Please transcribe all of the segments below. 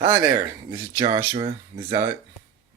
Hi there, this is Joshua, the Zealot.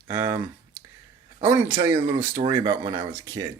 Um, I wanted to tell you a little story about when I was a kid.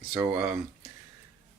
So,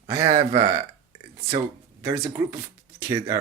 I have, so there's a group of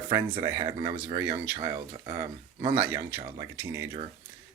friends that I had when I was a very young child. Well, not young child, like a teenager.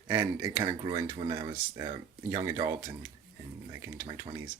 And it kind of grew into when I was a young adult and like into my 20s.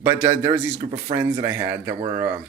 But there was these group of friends that I had that were,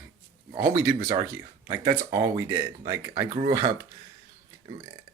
all we did was argue. Like, that's all we did. Like, I grew up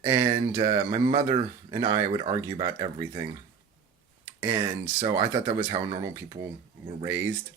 and my mother and I would argue about everything. And so I thought that was how normal people were raised.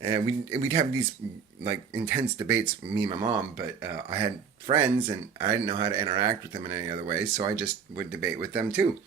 And we'd have these like intense debates, me and my mom. But I had friends, and I didn't know how to interact with them in any other way, so I just would debate with them too.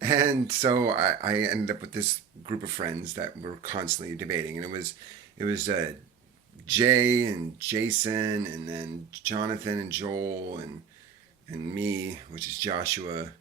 And so I ended up with this group of friends that were constantly debating, and it was Jay and Jason, and then Jonathan and Joel and me, which is Joshua.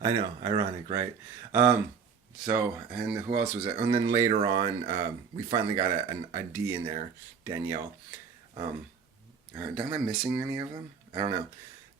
I know, ironic, right? And who else was it? And then later on, we finally got a D in there, Danielle. Um, am I missing any of them? I don't know.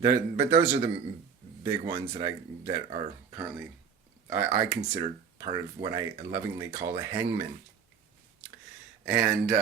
But those are the big ones that are currently I consider part of what I lovingly call a hangman. And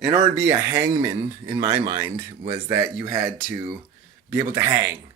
in order to be a hangman, in my mind, was that you had to be able to hang.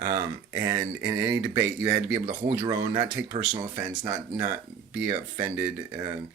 And in any debate, you had to be able to hold your own, not take personal offense, not be offended, and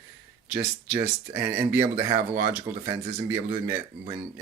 be able to have logical defenses and be able to admit when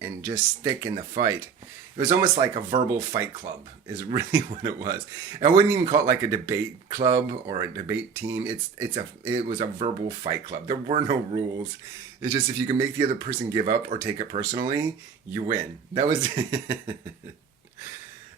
and just stick in the fight. It was almost like a verbal fight club, is really what it was. I wouldn't even call it like a debate club or a debate team. It was a verbal fight club. There were no rules. It's just if you can make the other person give up or take it personally, you win. That was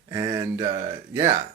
and yeah,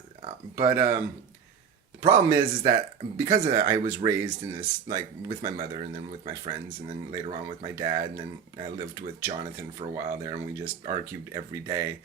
but the problem is that because I was raised in this like with my mother and then with my friends and then later on with my dad and then I lived with Jonathan for a while there and we just argued every day.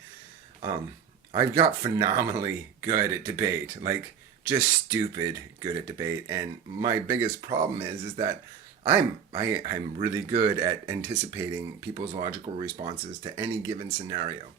Um, I've got phenomenally good at debate, like just stupid good at debate. And my biggest problem is that I'm really good at anticipating people's logical responses to any given scenario.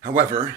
However,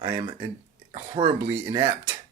I am horribly inept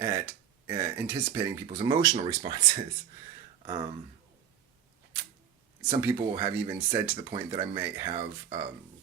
at anticipating people's emotional responses. Um, some people have even said to the point that I may have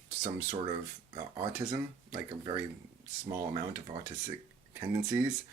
some sort of autism, like a very small amount of autistic tendencies,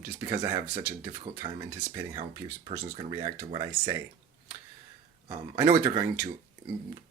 just because I have such a difficult time anticipating how a person is going to react to what I say. I know what they're going to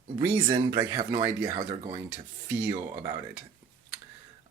reason, but I have no idea how they're going to feel about it.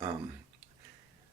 Um,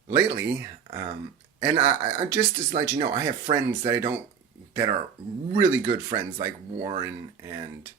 lately, and I just to let you know, I have friends that I don't that are really good friends, like Warren and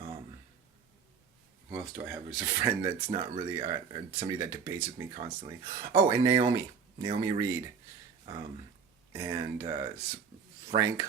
um, who else do I have as a friend that's not really somebody that debates with me constantly? Oh, and Naomi Reed, um, and Frank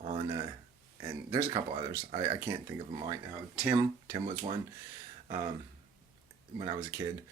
on, and there's a couple others. I can't think of them right now. Tim was one um, when I was a kid.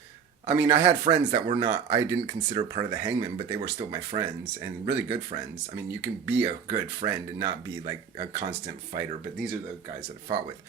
I mean, I had friends that were not, I didn't consider part of the hangman, but they were still my friends and really good friends. I mean, you can be a good friend and not be like a constant fighter, but these are the guys that I fought with.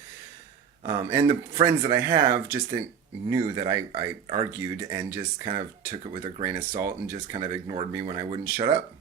And the friends that I have just knew that I argued and just kind of took it with a grain of salt and just kind of ignored me when I wouldn't shut up.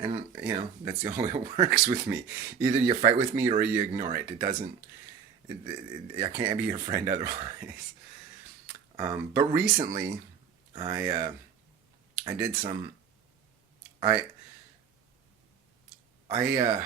And, that's the only way it works with me. Either you fight with me or you ignore it. It doesn't, I can't be your friend otherwise. But recently, I did some I I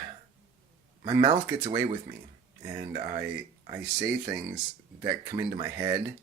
my mouth gets away with me, and I say things that come into my head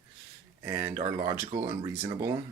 and are logical and reasonable,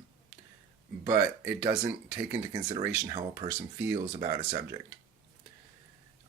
but it doesn't take into consideration how a person feels about a subject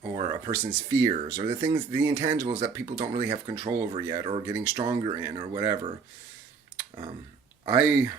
or a person's fears or the intangibles that people don't really have control over yet or getting stronger in or whatever. Um, I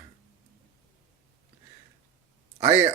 I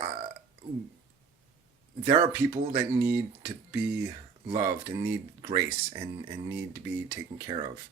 There are people that need to be loved and need grace and need to be taken care of,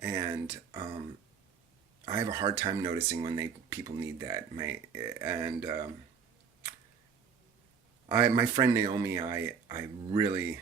and I have a hard time noticing when they people need that. My friend Naomi, I really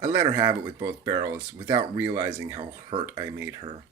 I let her have it with both barrels without realizing how hurt I made her.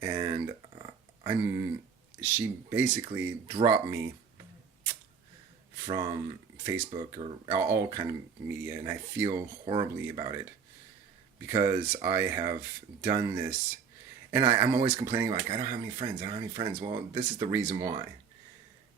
and she basically dropped me from Facebook or all kind of media, and I feel horribly about it because I have done this, and I'm always complaining like I don't have any friends. I don't have any friends. Well, this is the reason why.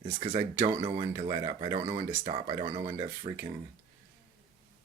It's because I don't know when to let up. I don't know when to stop. I don't know when to freaking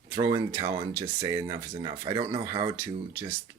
throw in the towel and just say enough is enough. I don't know how to just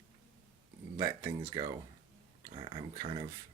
let things go. I'm kind of,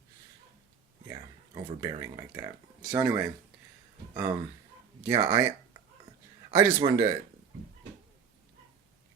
yeah, overbearing like that. So anyway, yeah, I just wanted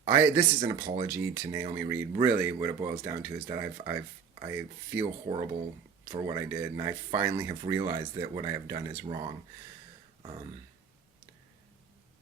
to. This is an apology to Naomi Reed. Really, what it boils down to is that I feel horrible for what I did, and I finally have realized that what I have done is wrong.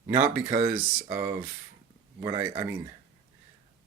Not because of what I mean,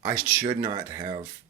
I should not have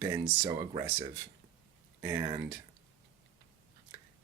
been so aggressive, and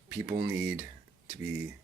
people need to be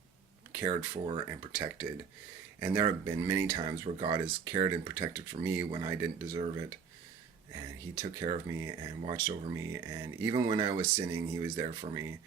cared for and protected. And there have been many times where God has cared and protected for me when I didn't deserve it. And He took care of me and watched over me. And even when I was sinning, He was there for me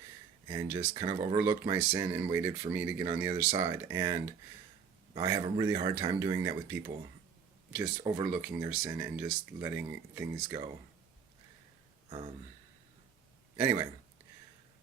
and just kind of overlooked my sin and waited for me to get on the other side. And I have a really hard time doing that with people, just overlooking their sin and just letting things go. Anyway,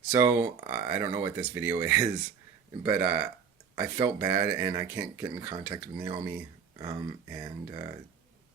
so I don't know what this video is, but I felt bad and I can't get in contact with Naomi, and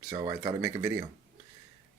so I thought I'd make a video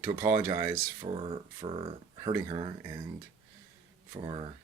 to apologize for hurting her and for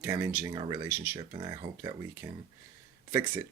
damaging our relationship, and I hope that we can fix it.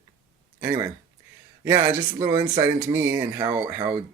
Anyway, yeah, just a little insight into me and how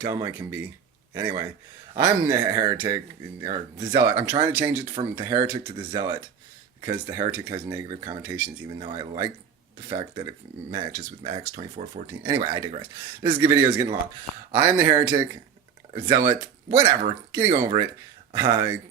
dumb I can be. Anyway, I'm the heretic, or the zealot. I'm trying to change it from the heretic to the zealot because the heretic has negative connotations, even though I like the fact that it matches with Acts 24:14. Anyway, I digress. This video is getting long. I'm the heretic, zealot, whatever. Getting over it.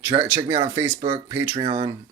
Check me out on Facebook, Patreon.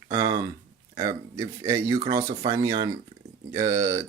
If you can also find me on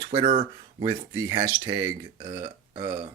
Twitter with the hashtag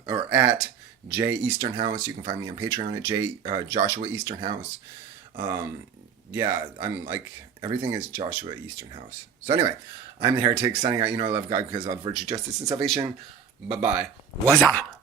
or at J Easternhouse. You can find me on Patreon at Joshua Easternhouse. Yeah, I'm like, everything is Joshua Easternhouse. So anyway, I'm the heretic signing out. You know I love God because I love virtue, justice, and salvation. Bye-bye. What's up?